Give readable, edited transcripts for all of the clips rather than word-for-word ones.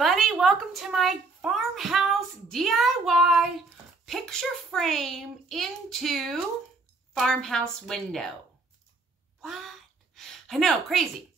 everybody, welcome to my farmhouse DIY picture frame into farmhouse window. What? I know, crazy.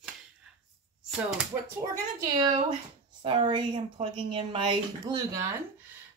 So what's what we're gonna do, sorry, I'm plugging in my glue gun.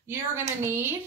You're gonna need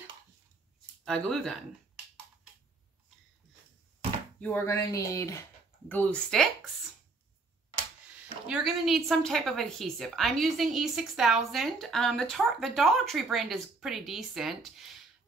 a glue gun. You're gonna need glue sticks. You're going to need some type of adhesive. I'm using E6000. The Dollar Tree brand is pretty decent.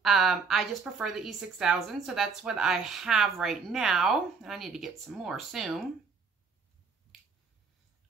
I just prefer the E6000, so that's what I have right now. And I need to get some more soon.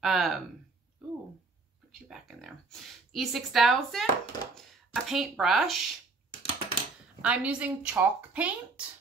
Ooh, put you back in there. E6000, a paintbrush. I'm using chalk paint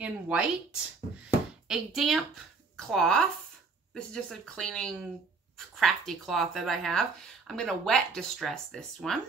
in white, a damp cloth. This is just a cleaning, crafty cloth that I have. I'm going to wet distress this one.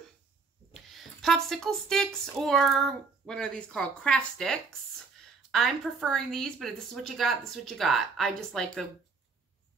Popsicle sticks, or what are these called? Craft sticks. I'm preferring these, but if this is what you got, this is what you got. I just like the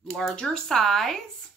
larger size.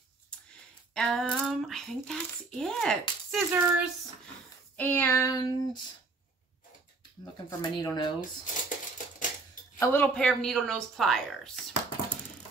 I think that's it. Scissors, and I'm looking for my needle nose. A little pair of needle nose pliers.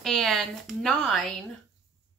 And 9,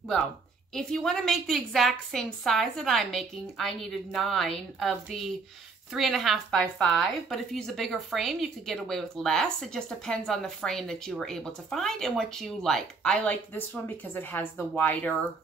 well, if you want to make the exact same size that I'm making, I needed 9 of the 3.5 by 5. But if you use a bigger frame, you could get away with less. It just depends on the frame that you were able to find and what you like. I like this one because it has the wider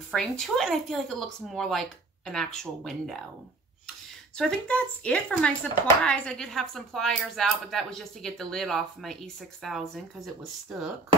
frame to it, and I feel like it looks more like an actual window. So I think that's it for my supplies. I did have some pliers out, but that was just to get the lid off of my E6000 because it was stuck.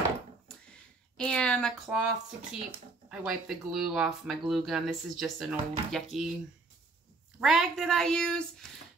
And a cloth to keep, I wiped the glue off my glue gun. This is just an old yucky rag that I use.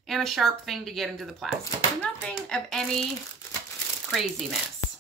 And a sharp thing to get into the plastic. So nothing of any craziness.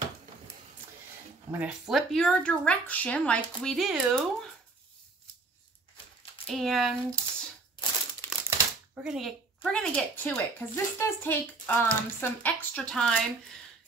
I'm going to flip your direction like we do. And we're gonna get to it, because this does take some extra time.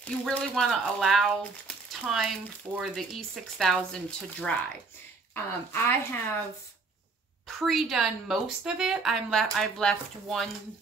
You really want to allow time for the E6000 to dry. I have pre-done most of it. I've left one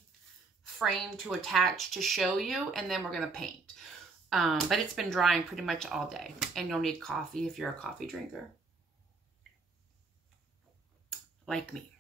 frame to attach to show you, and then we're gonna paint. But it's been drying pretty much all day, and you'll need coffee if you're a coffee drinker, like me.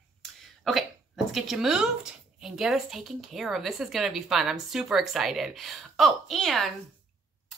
Okay. Let's get you moved and get us taken care of. This is going to be fun. I'm super excited. Oh, and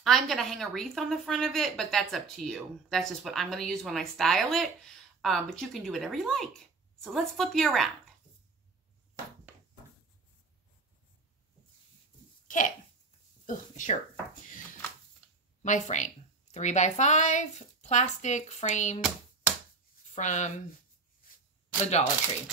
I'm going to hang a wreath on the front of it, but that's up to you. That's just what I'm going to use when I style it. But you can do whatever you like. So let's flip you around. Okay. Ugh, my shirt. My frame. 3 by 5 plastic frame from the Dollar Tree.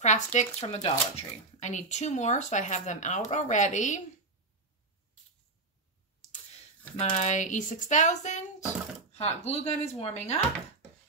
Craft sticks from the Dollar Tree. I need 2 more, so I have them out already. My E6000 hot glue gun is warming up.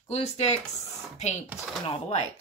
Glue sticks, paint, and all the like.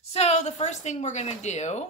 So the first thing we're going to do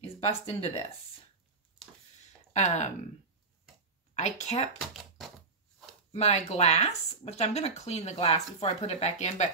is bust into this. I kept my glass, which I'm going to clean the glass before I put it back in, but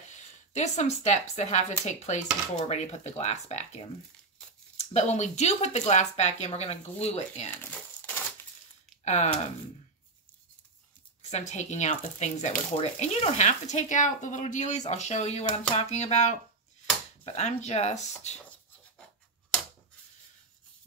there's some steps that have to take place before we're ready to put the glass back in. But when we do put the glass back in, we're going to glue it in. Because I'm taking out the things that would hold it. And you don't have to take out the little dealies. I'll show you what I'm talking about. But I'm just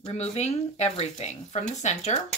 removing everything from the center.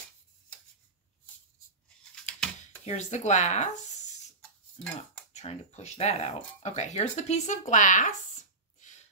Here's the glass. No. Trying to push that out. Okay, here's the piece of glass.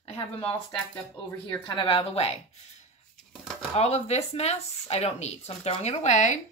I have them all stacked up over here, kind of out of the way. All of this mess, I don't need, so I'm throwing it away.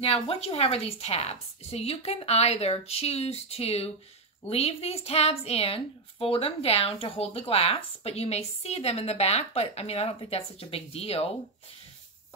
Now, what you have are these tabs. So you can either choose to leave these tabs in, fold them down to hold the glass, but you may see them in the back, but I mean, I don't think that's such a big deal.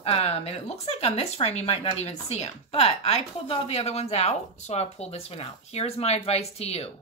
And it looks like on this frame, you might not even see them. But I pulled all the other ones out, so I'll pull this one out. Here's my advice to you.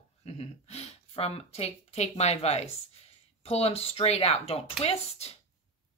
Take my advice. Pull them straight out. Don't twist.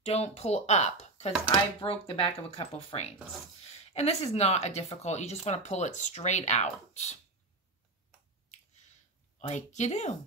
Don't pull up, because I broke the back of a couple frames. And this is not a difficult. You just want to pull it straight out. like you do.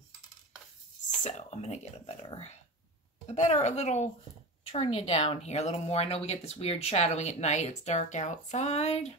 So I'm going to get a little, turn you down here a little more. I know we get this weird shadowing at night. It's dark outside.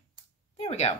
There we go.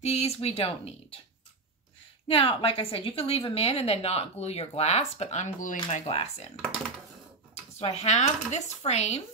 These we don't need. Now, like I said, you could leave them in and then not glue your glass, but I'm gluing my glass in. So I have this frame.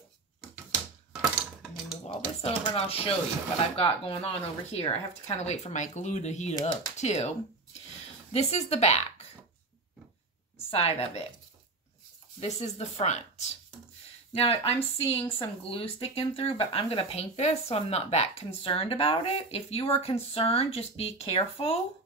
Let me move all this over and I'll show you what I've got going on over here. I have to kind of wait for my glue to heat up too. This is the back side of it. This is the front. Now, I'm seeing some glue sticking through, but I'm going to paint this, so I'm not that concerned about it. If you are concerned, just be careful.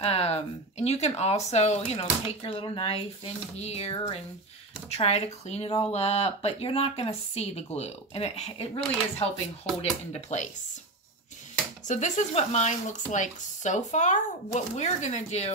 And you can also, you know, take your little knife in here and try to clean it all up, but you're not going to see the glue. And it really is helping hold it into place. So this is what mine looks like so far. What we're going to do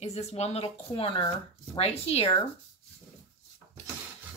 is this one little corner right here.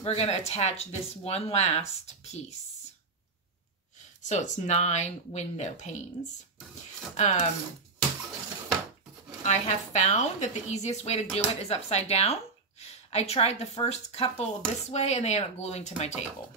We're going to attach this one last piece. So it's 9 window panes. I have found that the easiest way to do it is upside down. I tried the first couple this way and they ended up gluing to my table.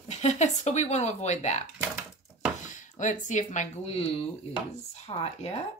So we want to avoid that. Let's see if my glue is hot yet.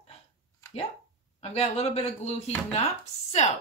Yep. I've got a little bit of glue heating up. So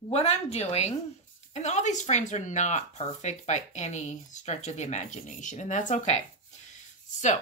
what I'm doing, and all these frames are not perfect by any stretch of the imagination, and that's okay. So,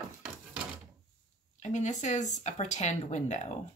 I mean, this is a pretend window.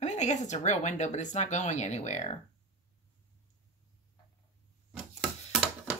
I mean, I guess it's a real window, but it's not going anywhere.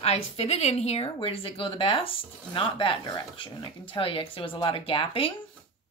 I fit it in here. Where does it go the best? Not that direction. I can tell you because there was a lot of gapping.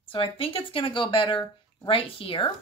So I think it's going to go better right here.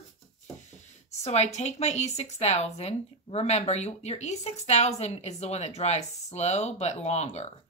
So I take my E6000. Remember, your E6000 is the one that dries slow but longer.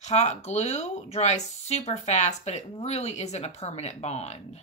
Hot glue dries super fast, but it really isn't a permanent bond.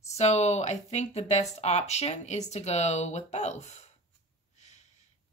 So I think the best option is to go with both.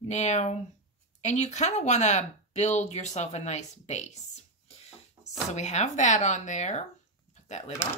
Now, and you kind of want to build yourself a nice base. So we have that on there. Put that lid on.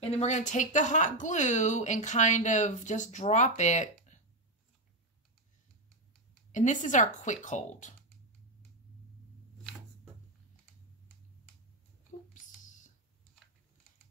And then we're going to take the hot glue and kind of just drop it. And this is our quick hold.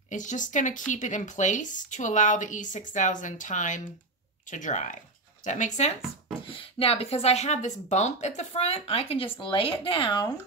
It's just going to keep it in place to allow the E6000 time to dry. Does that make sense? Now, because I have this bump at the front, I can just lay it down,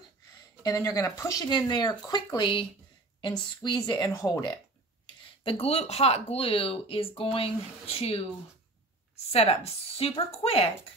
and then you're going to push it in there quickly and squeeze it and hold it. The hot glue is going to set up super quick,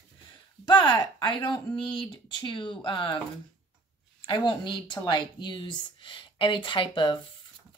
but I don't need to, I won't need to like use any type of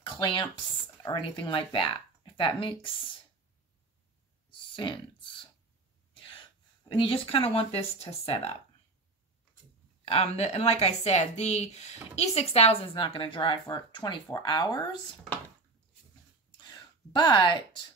clamps or anything like that, if that makes sense. And you just kind of want this to set up. And like I said, the E6000 is not going to dry for 24 hours, but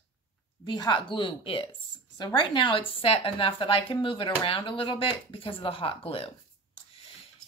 the hot glue is. So right now it's set enough that I can move it around a little bit because of the hot glue.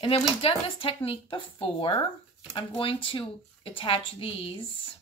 And then we've done this technique before. I'm going to attach these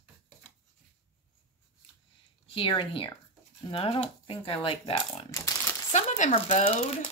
here and here. No, I don't think I like that one. Some of them are bowed,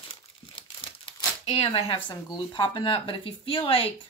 and I have some glue popping up, but if you feel like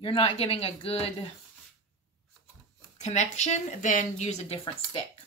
you're not getting a good connection, then use a different stick.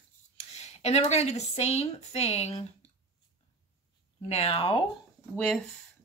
And then we're going to do the same thing now with,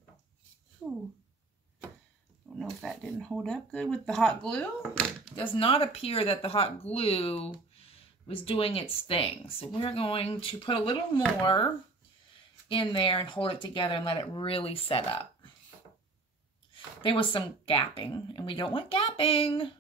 ooh, I don't know if that didn't hold up good with the hot glue. It does not appear that the hot glue was doing its thing. So we're going to put a little more in there and hold it together and let it really set up. There was some gapping, and we don't want gapping.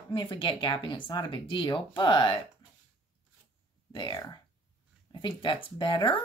I mean, if we get gapping, it's not a big deal, but there. I think that's better.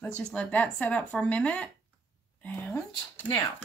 Let's just let that set up for a minute. And now,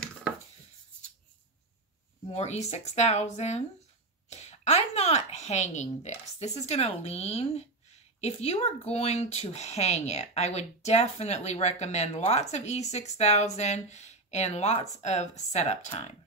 more E6000. I'm not hanging this. This is going to lean. If you are going to hang it, I would definitely recommend lots of E6000 and lots of setup time.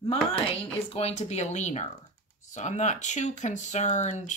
Mine is going to be a leaner, so I'm not too concerned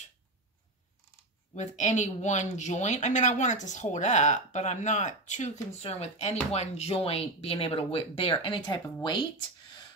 with any one joint. I mean, I want it to hold up, but I'm not too concerned with any one joint being able to bear any type of weight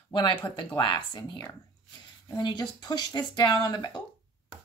when I put the glass in here. And then you just push this down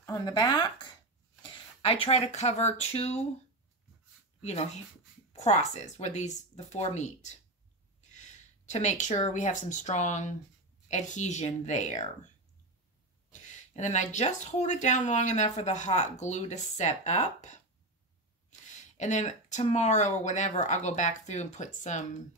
on the back. I try to cover two, you know, crosses where the four meet to make sure we have some strong adhesion there. And then I just hold it down long enough for the hot glue to set up. And then tomorrow or whenever, I'll go back through and put some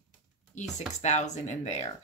E6000 in there.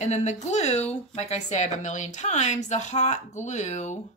And then the glue, like I said a million times, the hot glue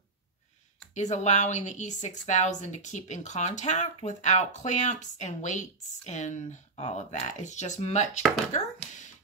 is allowing the E6000 to keep in contact without clamps and weights and all of that. It's just much quicker.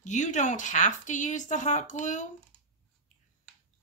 You don't have to use the hot glue.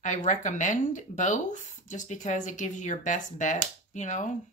I recommend both just because it gives you your best bet, you know.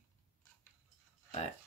But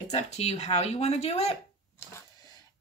it's up to you how you want to do it.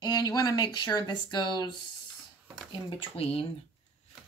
And you want to make sure this goes in between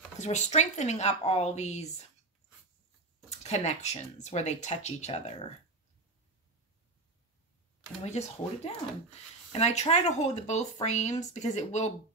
because we're strengthening up all these connections where they touch each other. And we just hold it down. And I try to hold both frames because it will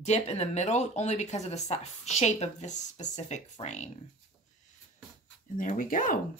dip in the middle only because of the shape of this specific frame. And there we go.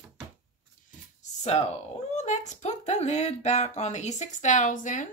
So let's put the lid back on the E6000.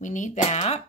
We need that.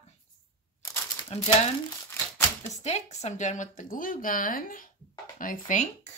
I'm done with the sticks. I'm done with the glue gun, I think.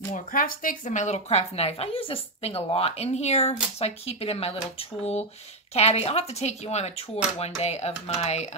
More craft sticks and my little craft knife. I use this thing a lot in here, so I keep it in my little tool caddy. I'll have to take you on a tour one day of my,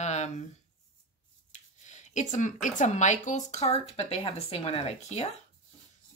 it's a Michael's cart, but they have the same one at IKEA.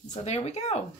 So there we go.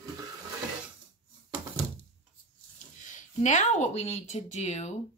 Now what we need to do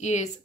is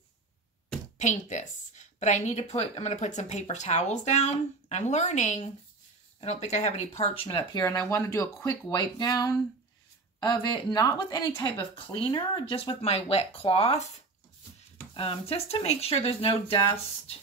paint this. But I need to I'm going to put some paper towels down. I'm learning. I don't think I have any parchment up here, and I want to do a quick wipe down of it, not with any type of cleaner, just with my wet cloth, just to make sure there's no dust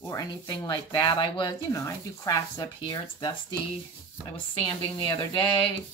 or anything like that. I do crafts up here. It's dusty. I was sanding the other day,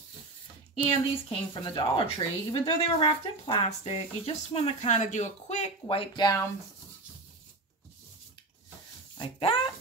and these came from the Dollar Tree, even though they were wrapped in plastic. You just want to kind of do a quick wipe down like that.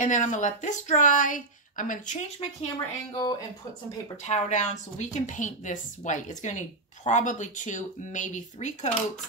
And then I'm going to let this dry. I'm going to change my camera angle and put some paper towel down so we can paint this white. It's going to need probably 2, maybe 3 coats.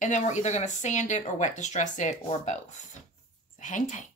And then we're either going to sand it or wet distress it or both. So hang tight.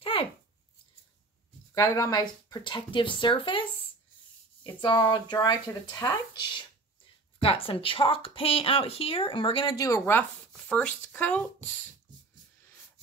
Okay. Got it on my protective surface. It's all dry to the touch. Got some chalk paint out here, and we're going to do a rough first coat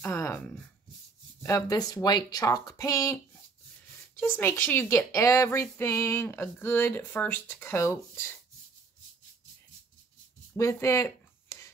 of this white chalk paint. Just make sure you get everything a good first coat with it.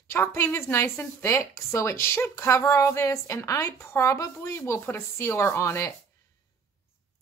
Chalk paint is nice and thick, so it should cover all this, and I probably will put a sealer on it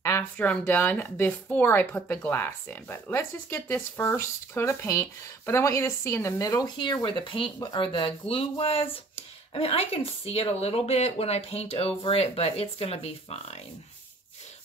after I'm done, before I put the glass in. But let's just get this first coat of paint. But I want you to see in the middle here where the paint or the glue was. I mean, I can see it a little bit when I paint over it, but it's going to be fine.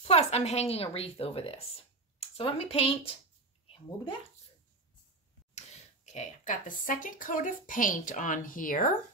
Plus, I'm hanging a wreath over this. So let me paint, and we'll be back. Okay, I've got the second coat of paint on here,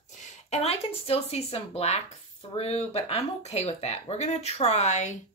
and I can still see some black through, but I'm okay with that. We're going to try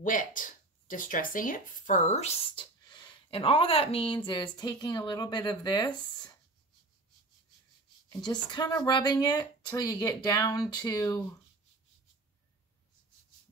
wet distressing it first. And all that means is taking a little bit of this and just kind of rubbing it till you get down to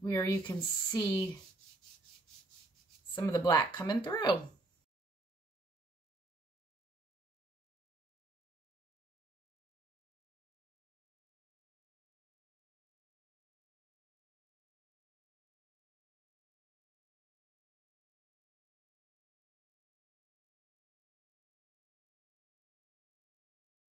where you can see some of the black coming through.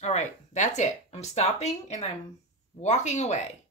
All right, that's it. I'm stopping and I'm walking away.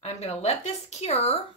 I'm going to let this cure,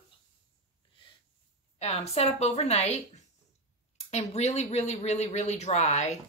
set up overnight and really dry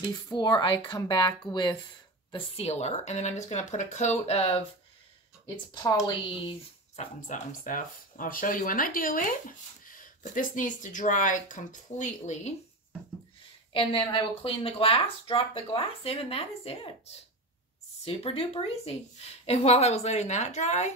before I come back with the sealer. And then I'm just going to put a coat of, it's poly something stuff. I'll show you when I do it. But this needs to dry completely. And then I will clean the glass, drop the glass in, and that is it. Super duper easy. And while I was letting that dry,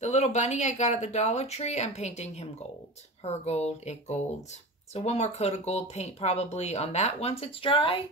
the little bunny I got at the Dollar Tree, I'm painting him gold. Her gold, it gold. So one more coat of gold paint probably on that once it's dry.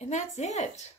And that's it.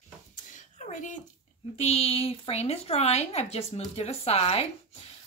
Alrighty, the frame is drying. I've just moved it aside.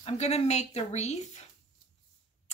I'm gonna make the wreath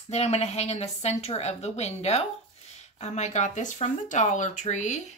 that I'm gonna hang in the center of the window. I got this from the Dollar Tree.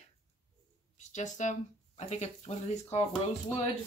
It's just I think it's, what are these called? Rosewood?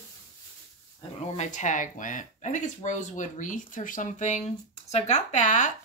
I don't know where my tag went. I think it's rosewood wreath or something. So I've got that.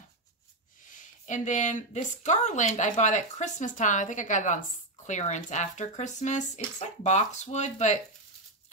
And then this garland I bought at Christmas time. I think I got it on clearance after Christmas. It's like boxwood, but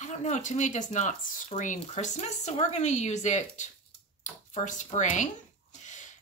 I don't know. To me, it does not scream Christmas. So we're going to use it for spring.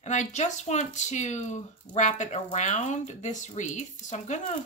And I just want to wrap it around this wreath. So I'm going to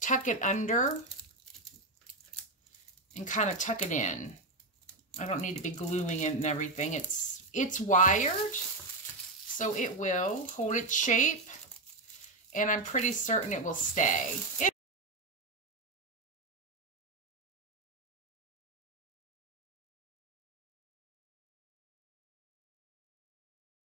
tuck it under and kind of tuck it in. I don't need to be gluing it and everything. It's wired, so it will hold its shape, and I'm pretty certain it will stay.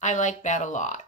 I like that a lot.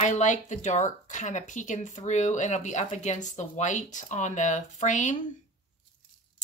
I like the dark kind of peeking through, and it'll be up against the white on the frame,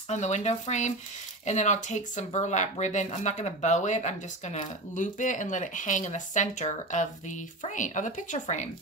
on the window frame. And then I'll take some burlap ribbon. I'm not going to bow it. I'm just going to loop it and let it hang in the center of the frame, of the picture frame.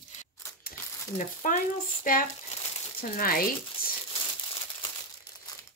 And the final step tonight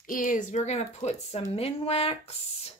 is we're going to put some Minwax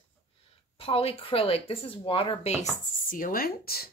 polyacrylic. This is water-based sealant.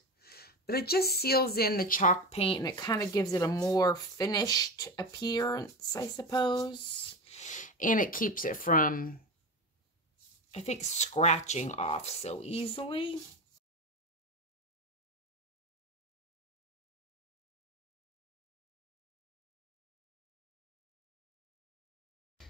But it just seals in the chalk paint, and it kind of gives it a more finished appearance, I suppose. And it keeps it from, I think, scratching off so easily.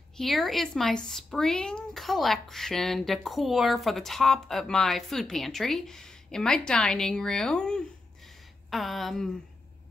Here is my spring collection decor for the top of my food pantry in my dining room.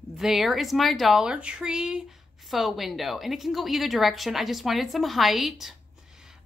There is my Dollar Tree faux window, and it can go either direction. I just wanted some height.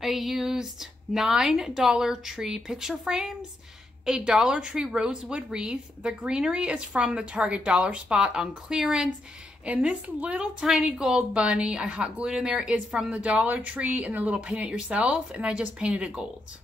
I used 9 Dollar Tree picture frames, a Dollar Tree rosewood wreath. The greenery is from the Target Dollar Spot on clearance, and this little tiny gold bunny I hot glued in there is from the Dollar Tree and the little paint it yourself, and I just painted it gold.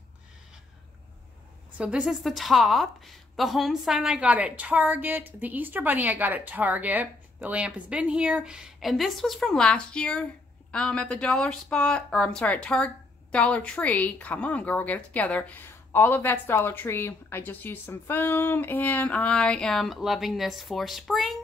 So this is the top. The home sign I got at Target. The Easter bunny I got at Target. The lamp has been here. And this was from last year at the Dollar Spot. Or I'm sorry, at Dollar Tree. Come on, girl, get it together. All of that's Dollar Tree. I just used some foam, and I am loving this for spring.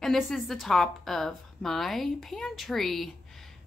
And this is the top of my pantry.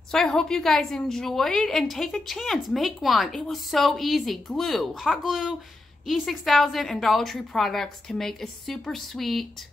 So I hope you guys enjoyed, and take a chance. Make one. It was so easy. Glue, hot glue, E6000 and Dollar Tree products can make a super sweet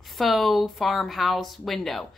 faux farmhouse window.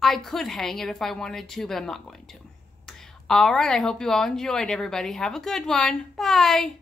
I could hang it if I wanted to, but I'm not going to. All right, I hope you all enjoyed, everybody. Have a good one. Bye.